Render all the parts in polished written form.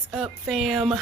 What's up, fam?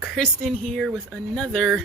Kristen here with another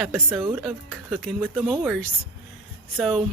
episode of Cooking with the Moors. So,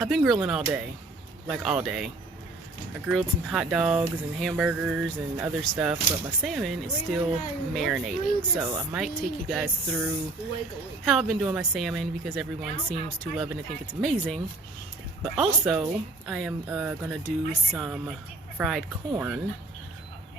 I've been grilling all day, like all day. I grilled some hot dogs and hamburgers and other stuff, but my salmon is still marinating. So, I might take you guys through how I've been doing my salmon because everyone seems to love it and think it's amazing. But also, I am gonna do some fried corn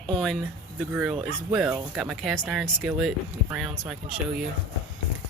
on the grill as well. Got my cast iron skillet around so I can show you.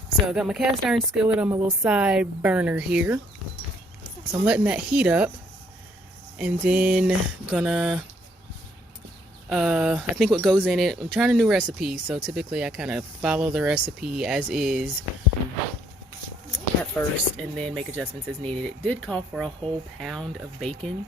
So I got my cast iron skillet on my little side burner here. So I'm letting that heat up, and then gonna I think what goes in it, I'm trying a new recipe, so typically I kind of follow the recipe as is at first and then make adjustments as needed. It did call for a whole pound of bacon,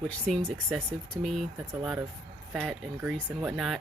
which seems excessive to me. That's a lot of fat and grease and whatnot.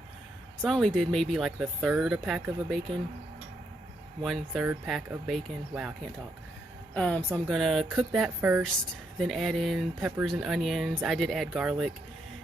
So I only did maybe like the third a pack of a bacon. 1/3 pack of bacon. Wow, I can't talk. So I'm gonna cook that first, then add in peppers and onions. I did add garlic,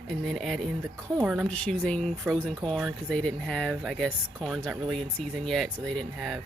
and then add in the corn. I'm just using frozen corn because they didn't have, I guess corn's not really in season yet, so they didn't have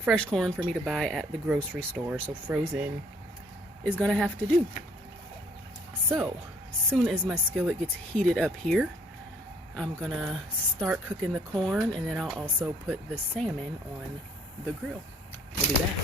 fresh corn for me to buy at the grocery store. So frozen is gonna have to do. So as soon as my skillet gets heated up here, I'm gonna start cooking the corn, and then I'll also put the salmon on the grill. We'll be back.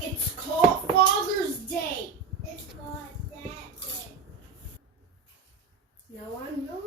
It's called Father's Day. It's called Dad Day. No, I'm not.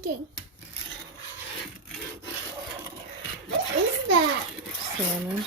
Okay. What is that? Salmon.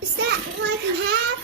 Is that like half?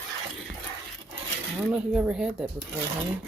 I don't know if you've ever had that before, honey.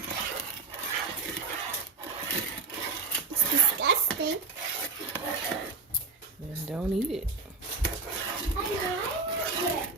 It's disgusting. Then don't eat it. I like it.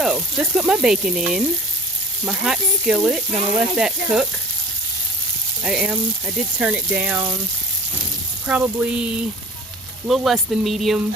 So, just put my bacon in. My hot skillet. Gonna let that cook. I did turn it down. Probably a little less than medium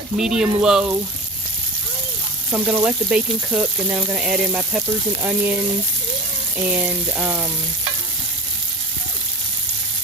low. So I'm gonna let the bacon cook, and then I'm gonna add in my peppers and onions, and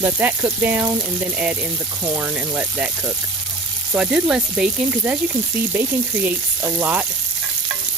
let that cook down, and then add in the corn and let that cook. So I did less bacon because, as you can see, bacon creates a lot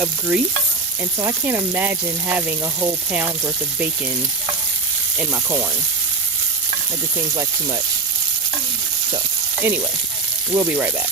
of grease, and so I can't imagine having a whole pound's worth of bacon in my corn. That just seems like too much. So anyway, we'll be right back.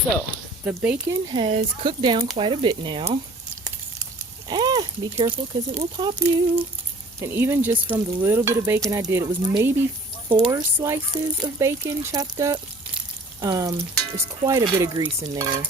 So the bacon has cooked down quite a bit now. Be careful because it will pop you. And even just from the little bit of bacon I did, it was maybe 4 slices of bacon chopped up. There's quite a bit of grease in there.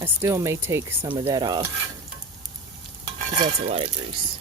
I still may take some of that off because that's a lot of grease.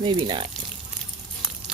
Maybe not.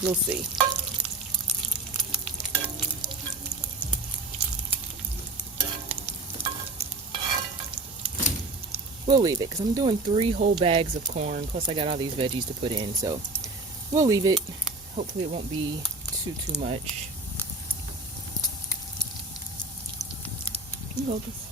We'll see. We'll leave it because I'm doing 3 whole bags of corn, plus I got all these veggies to put in, so we'll leave it. Hopefully it won't be too much. Can you hold this?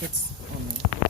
It's on there.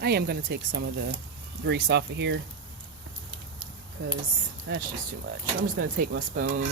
I am going to take some of the grease off of here because that's just too much. So I'm just going to take my spoon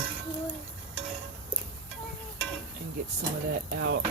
and get some of that out.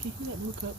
Can you let me look up?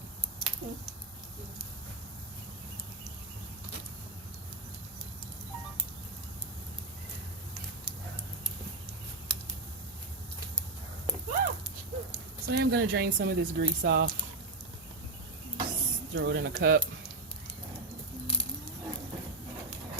So I am going to drain some of this grease off. Just throw it in a cup.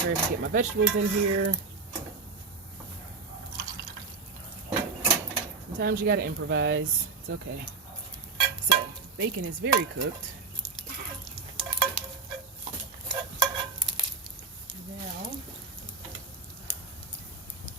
Ready to get my vegetables in here. Sometimes you got to improvise. It's okay. So, bacon is very cooked. Now,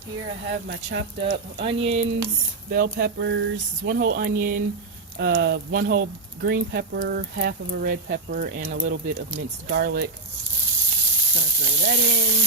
here I have my chopped up onions, bell peppers. It's 1 whole onion, 1 whole green pepper, half of a red pepper, and a little bit of minced garlic. Gonna throw that in.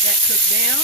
That cook down.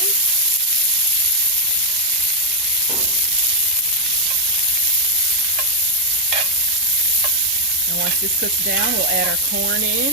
And once this cooks down, we'll add our corn in.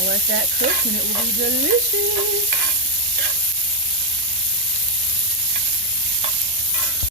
We'll let that cook and it will be delicious.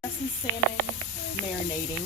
I have some salmon marinating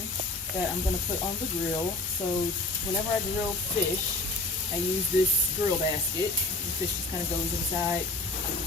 that I'm going to put on the grill. So whenever I grill fish, I use this grill basket. The fish just kind of goes inside.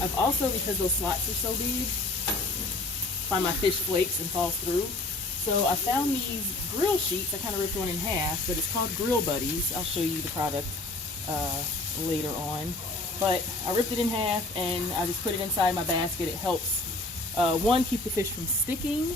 I've also, because those slots are so big, find my fish flakes and falls through. So I found these grill sheets. I kind of ripped one in half, but it's called Grill Buddies. I'll show you the product later on. But I ripped it in half and I just put it inside my basket. It helps, one, keep the fish from sticking.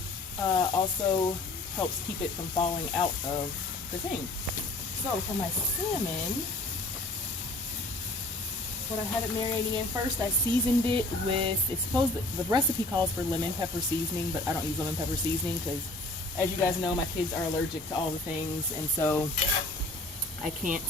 Also helps keep it from falling out of the thing. So for my salmon, what I had it marinating in first, I seasoned it with, it's supposed that the recipe calls for lemon pepper seasoning, but I don't use lemon pepper seasoning because, as you guys know, my kids are allergic to all the things, and so I can't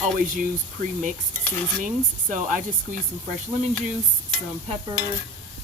always use pre-mixed seasonings. So I just squeezed some fresh lemon juice, some pepper,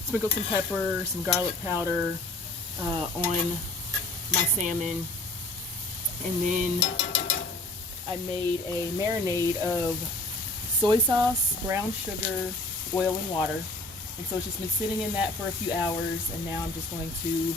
sprinkled some pepper, some garlic powder on my salmon, and then I made a marinade of soy sauce, brown sugar, oil, and water. And so it's just been sitting in that for a few hours, and now I'm just going to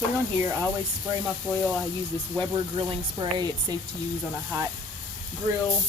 put it on here. I always spray my foil. I use this Weber grilling spray. It's safe to use on a hot grill.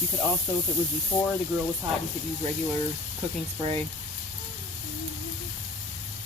You could also, if it was before the grill was hot, you could use regular cooking spray.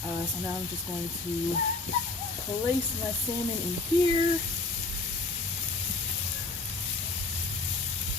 So now I'm just going to place my salmon in here.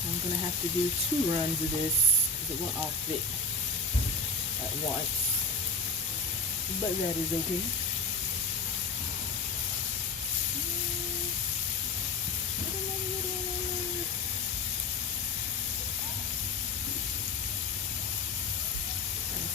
I'm going to have to do 2 runs of this because it won't all fit at once. But that is okay.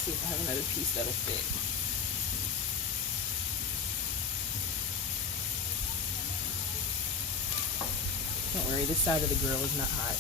see if I have another piece that'll fit. Don't worry, this side of the grill is not hot.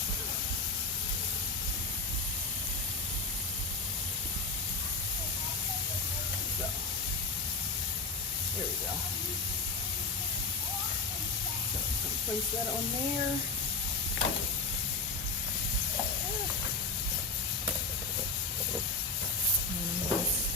So, there we go. So, place that on there.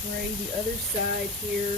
Spray the other side here.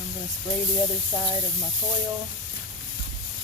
I'm going to spray the other side of my foil.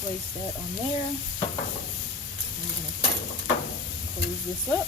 Place that on there. I'm going to close this up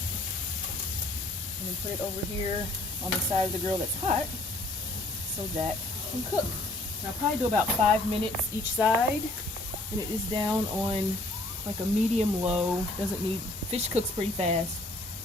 and then put it over here on the side of the grill that's hot so that it can cook. And I'll probably do about 5 minutes each side, and it is down on like a medium low. Doesn't need, fish cooks pretty fast.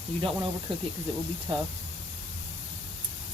You don't want to overcook it because it will be tough.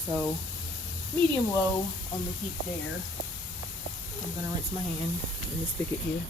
So medium low on the heat there. I'm going to rinse my hand in the spigot here.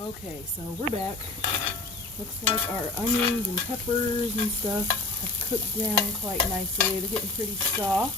Okay, so we're back. Looks like our onions and peppers and stuff have cooked down quite nicely. They're getting pretty soft.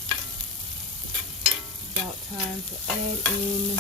About time to add in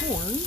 corn.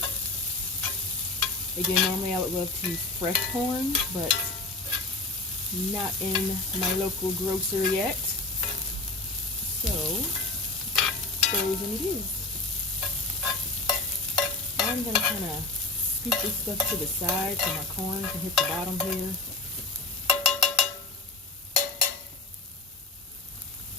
Again, normally I would love to use fresh corn, but not in my local grocer yet. So, frozen it is. I'm going to kind of scoop this stuff to the side so my corn can hit the bottom here.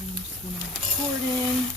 I'm just going to pour it in.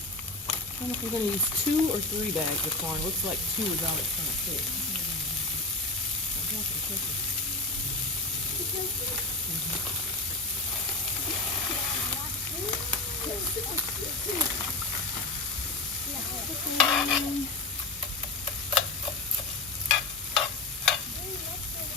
I don't know if we're going to use 2 or 3 bags of corn. Looks like 2 is all it's going to fit.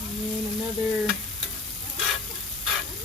And then another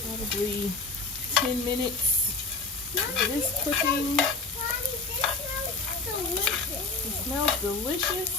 probably 10 minutes of this cooking. It smells delicious.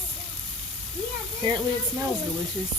Apparently it smells delicious.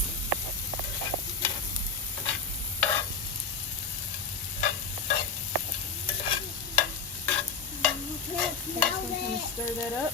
I'm going to stir that up.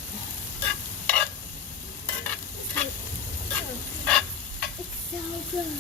It's so good.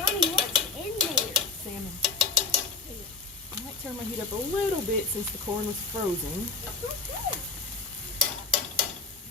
Mommy, what's in there? Salmon. I might turn my heat up a little bit since the corn was frozen.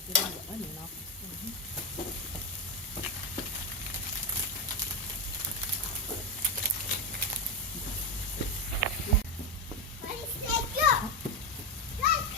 Get all the onion off the corn.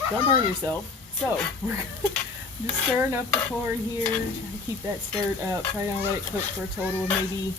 Don't burn yourself. So, we're just stirring up the corn here. Trying to keep that stirred up. Probably gonna let it cook for a total of maybe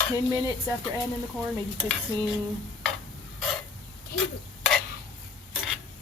10 minutes after adding in the corn, maybe 15.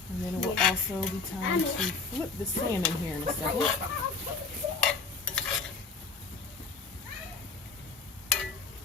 And then it will also be time to flip the salmon here in a second.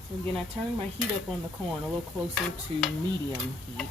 So again, I turned my heat up on the corn a little closer to medium heat.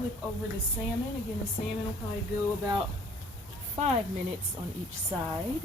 Flip over the salmon. Again, the salmon will probably go about 5 minutes on each side.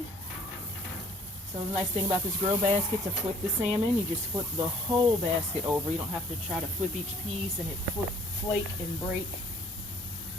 So the nice thing about this grill basket, to flip the salmon, you just flip the whole basket over. You don't have to try to flip each piece and it flake and break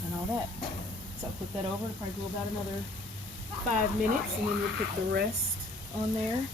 and all that. So I'll flip that over. It'll probably go about another 5 minutes, and then we'll put the rest on there.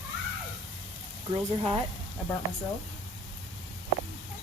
Grills are hot. I burnt myself.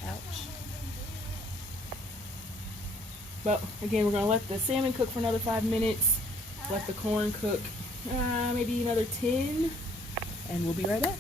Ouch. But again, we're going to let the salmon cook for another 5 minutes, let the corn cook maybe another 10, and we'll be right back.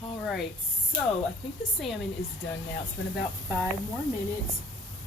Alright, so I think the salmon is done now. It's been about 5 more minutes.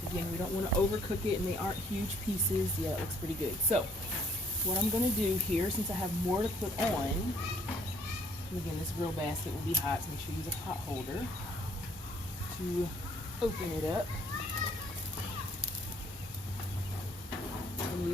Again, we don't want to overcook it, and they aren't huge pieces. Yeah, it looks pretty good. So what I'm going to do here, since I have more to put on, and again, this grill basket will be hot, so make sure you use a pot holder to open it up.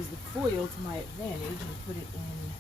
use the foil to my advantage and put it in.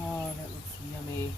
Oh, that looks yummy.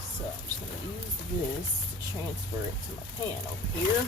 So I'm just going to use this to transfer it to my pan over here.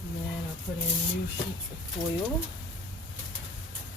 And then I'll put in new sheets of foil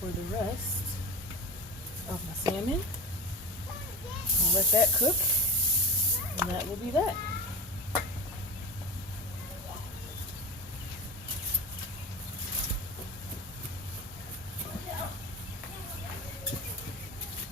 for the rest of my salmon. I'll let that cook, and that will be that.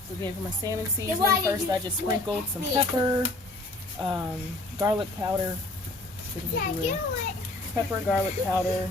So again, for my salmon seasoning, first I just sprinkled some pepper, garlic powder. Pepper, garlic powder.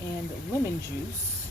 And lemon juice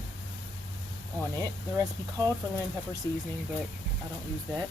on it. The recipe called for lemon pepper seasoning, but I don't use that.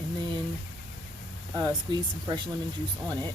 And then squeeze some fresh lemon juice on it.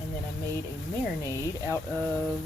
And then I made a marinade out of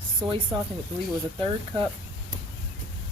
soy sauce. I believe it was a 1/3 cup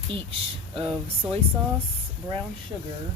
each of soy sauce, brown sugar,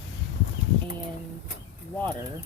and water.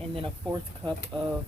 And then a 1/4 cup of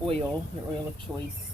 oil, your oil of choice.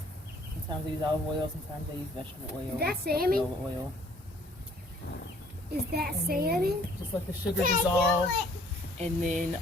Sometimes I use olive oil, sometimes I use vegetable oil. Is that salmon? Oil. Is that salmon? Just let the sugar dissolve, and then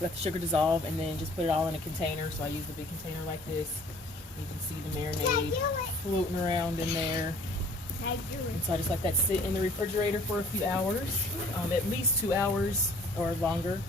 let the sugar dissolve, and then just put it all in a container. So I use a big container like this. You can see the marinade floating around in there. And so I just let that sit in the refrigerator for a few hours, at least 2 hours or longer,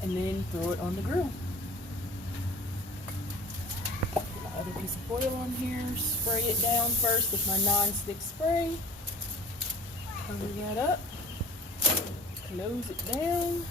and then throw it on the grill. Put my other piece of foil on here, spray it down first with my non-stick spray. Cover that up, close it down,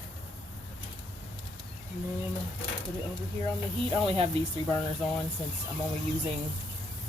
and then put it over here on the heat. I only have these 3 burners on since I'm only using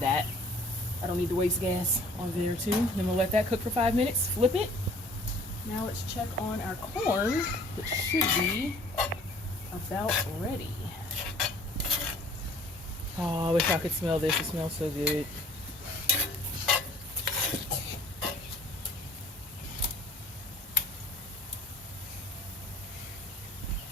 that. I don't need to waste gas on there too. Then we'll let that cook for 5 minutes, flip it. Now let's check on our corn, which should be about ready. Oh, I wish I could smell this. It smells so good.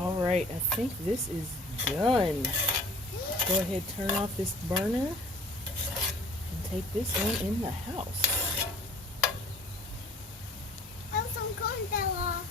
Alright, I think this is done. Go ahead, turn off this burner and take this one in the house. Oh, some corn fell off.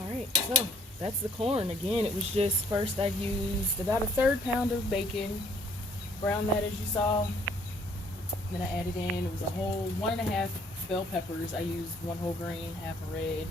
Alright, so that's the corn. Again, it was just, first I used about a 1/3 pound of bacon, browned that as you saw. Then I added in, it was a whole 1.5 bell peppers. I used 1 whole green, half a red,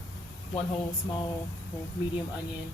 1 whole small, whole medium onion,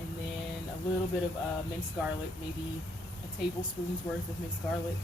and then a little bit of minced garlic, maybe a tablespoon's worth of minced garlic.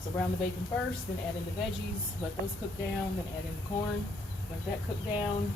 So brown the bacon first, then add in the veggies, let those cook down, then add in the corn, let that cook down.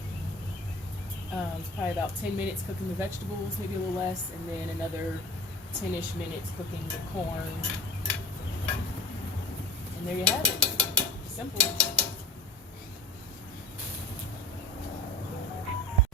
It's probably about 10 minutes cooking the vegetables, maybe a little less, and then another 10-ish minutes cooking the corn. And there you have it. Simple.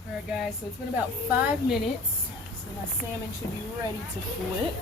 Alright guys, so it's been about 5 minutes. So my salmon should be ready to flip.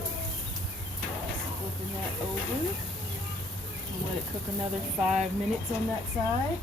Just flipping that over. And let it cook another 5 minutes on that side.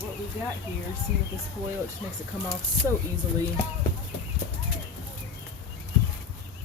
What we got here, see with this foil, it just makes it come off so easily.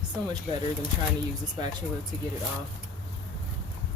So much better than trying to use a spatula to get it off.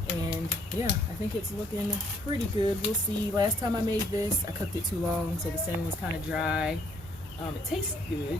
And yeah, I think it's looking pretty good. We'll see. Last time I made this, I cooked it too long, so the salmon was kind of dry. It tastes good,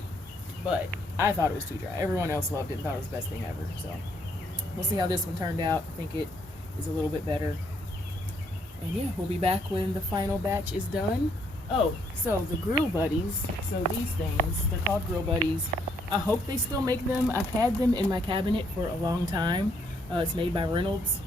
but I thought it was too dry. Everyone else loved it and thought it was the best thing ever. So we'll see how this one turned out. I think it is a little bit better. And yeah, we'll be back when the final batch is done. Oh, so the Grill Buddies, so these things, they're called Grill Buddies. I hope they still make them. I've had them in my cabinet for a long time. It's made by Reynolds.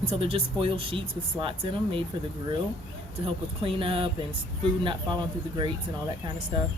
And so they're just foil sheets with slots in them, made for the grill to help with cleanup and food not falling through the grates and all that kind of stuff.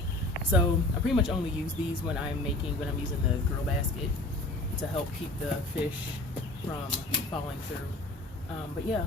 So I pretty much only use these when I'm using the grill basket to help keep the fish from falling through. But yeah,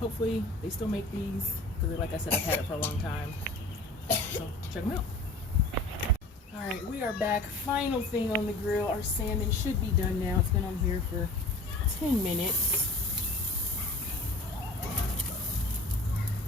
hopefully they still make these because, like I said, I've had it for a long time. So check them out. All right, we are back. Final thing on the grill. Our salmon should be done now. It's been on here for 10 minutes.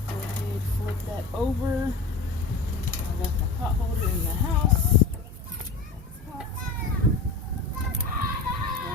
Go ahead, flip that over. I left my pot holder in the house.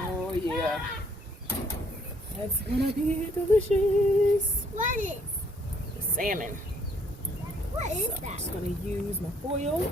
Oh yeah. That's gonna be delicious. What is? Salmon. What is So I'm that? just gonna use my foil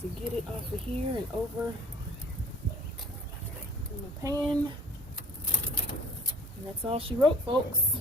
to get it off of here and over in the pan. And that's all she wrote, folks.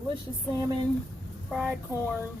Delicious salmon, fried corn.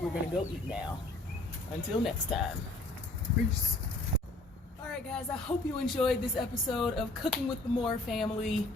We're gonna go eat now. Until next time. Peace. Alright guys, I hope you enjoyed this episode of Cooking with the Moore family.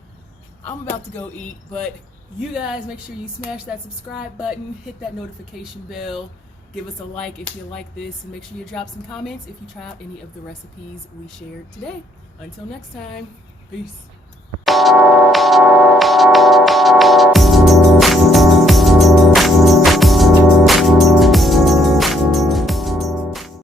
I'm about to go eat, but you guys make sure you smash that subscribe button, hit that notification bell, give us a like if you like this, and make sure you drop some comments if you try out any of the recipes we shared today. Until next time, peace.